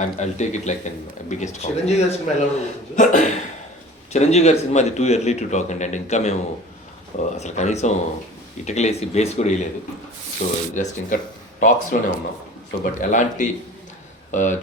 I take it like and biggest. Chiranjeevi గారి cinema ఎలా ఉంటుంది? చిరంజీవి గారి సినిమా అది too early to talk and ఇంకా మేము అసలు కనీసం ఇటుకలేసి బేస్ కూడా వేయలేదు. సో జస్ట్ ఇంకా టాక్స్లోనే ఉన్నాం. సో బట్ ఎలాంటి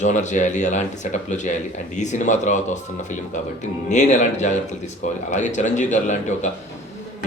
జోనర్ చేయాలి, ఎలాంటి సెటప్లో చేయాలి, అండ్ ఈ సినిమా తర్వాత వస్తున్న ఫిలిం కాబట్టి నేను ఎలాంటి జాగ్రత్తలు తీసుకోవాలి, అలాగే చిరంజీవి గారు లాంటి ఒక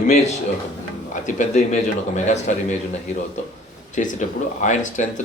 ఇమేజ్, అతిపెద్ద ఇమేజ్ ఉన్న ఒక మెగాస్టార్ ఇమేజ్ ఉన్న హీరోతో చేసేటప్పుడు ఆయన స్ట్రెంత్,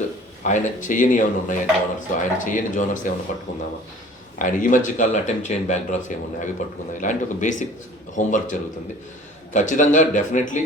ఆయన చెయ్యని ఏమైనా ఉన్నాయా జోనర్స్, ఆయన చెయ్యని జోనర్స్ ఏమైనా పట్టుకుందామా, ఆయన ఈ మధ్య కాలంలో అటెంప్ట్ చేయని బ్యాక్ డ్రాప్స్ ఏమున్నాయి అవి పట్టుకుందాం, ఇలాంటి ఒక బేసిక్ హోంవర్క్ జరుగుతుంది. ఖచ్చితంగా డెఫినెట్లీ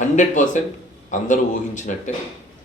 100% అందరూ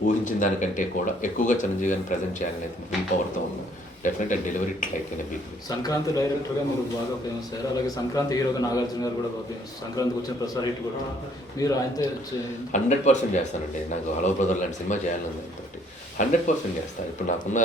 ఊహించిన దానికంటే కూడా ఎక్కువగా చిరంజీవి గారిని ప్రజెంట్ చేయాలని ఫుల్ పవర్తో ఉన్నాం. Definite delivery like in big way. Sankranti డైరెక్టర్గా మీరు బాగా ఫేమస్ అయ్యారు, అలాగే సంక్రాంతి హీరోగా నాగార్జున గారు కూడా బాగా ఫేమస్. సంక్రాంతికి వచ్చిన ప్రసాద్ హిట్ కూడా మీరు ఆయనతో 100% చేస్తానండి. నాకు హలో బ్రదర్ లాంటి సినిమా చేయాలని దాంతో 100% చేస్తాను. ఇప్పుడు నాకున్న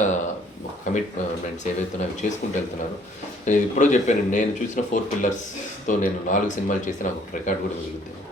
కమిట్మెంట్స్ ఏవైతే అవి చేసుకుంటూ వెళ్తున్నాను. నేను ఇప్పుడో చెప్పాను, నేను చూసిన 4 పిల్లర్స్తో నేను 4 సినిమాలు చేస్తే నాకు రికార్డ్ కూడా మిగులుతుంది.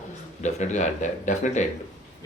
డెఫినెట్గా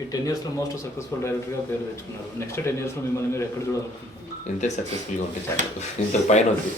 ఈ 10 yearsలో మోస్ట్ సక్సెస్ఫుల్ డైరెక్టర్గా పేరు తెచ్చుకున్నారు. నెక్స్ట్ 10 yearsలో మిమ్మల్ని మీరు ఎక్కడ చూడాలనుకుంటున్నారు? ఇంతే సక్సెస్ఫుల్గా ఉంటే చాలు. ఇంతకు పైన వద్దు,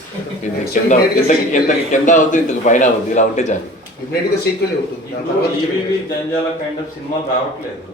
ఇంతకు కింద అవద్దు, ఇంతకు పైన అవద్దు, ఇలా ఉంటే చాలు. జంజాల కైండ్ ఆఫ్ సినిమాలు రావట్లేదు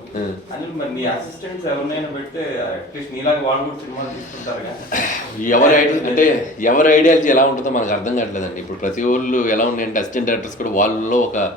అని మరి నీ అసిస్టెంట్స్ ఎవరినైనా పెడితే అట్లీస్ట్ నీలాగా వాళ్ళు కూడా సినిమాలు తీసుకుంటారు కదా. ఎవరి ఐడియాలజీ ఎలా ఉంటుందో మనకు అర్థం కావట్లేదండి. ఇప్పుడు ప్రతి వాళ్ళు ఎలా ఉన్నాయంటే అసిస్టెంట్ డైరెక్టర్స్ కూడా వాళ్ళలో ఒక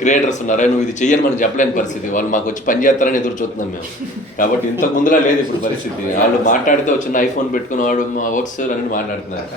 క్రియేటర్స్ ఉన్నారా, నువ్వు ఇది చెయ్యని మనం చెప్పలేని పరిస్థితి. వాళ్ళు మాకు వచ్చి పని చేస్తారని ఎదురు చూస్తున్నాం మేము. కాబట్టి ఇంతకు ముందులా లేదు ఇప్పుడు పరిస్థితి. వాళ్ళు మాట్లాడితే వచ్చిన ఐఫోన్ పెట్టుకుని వాడు మా వర్క్స్ అని మాట్లాడుతున్నారు.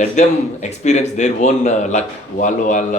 Let them experience their own luck. వాళ్ళు వాళ్ళ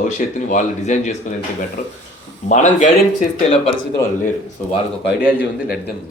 భవిష్యత్తుని వాళ్ళు డిజైన్ చేసుకుని వెళ్తే బెటర్. మనం గైడెన్స్ చేస్తే ఇలా పరిస్థితులు వాళ్ళు లేరు. సో వాళ్ళకి ఒక ఐడియాలజీ ఉంది, లెట్ దెమ్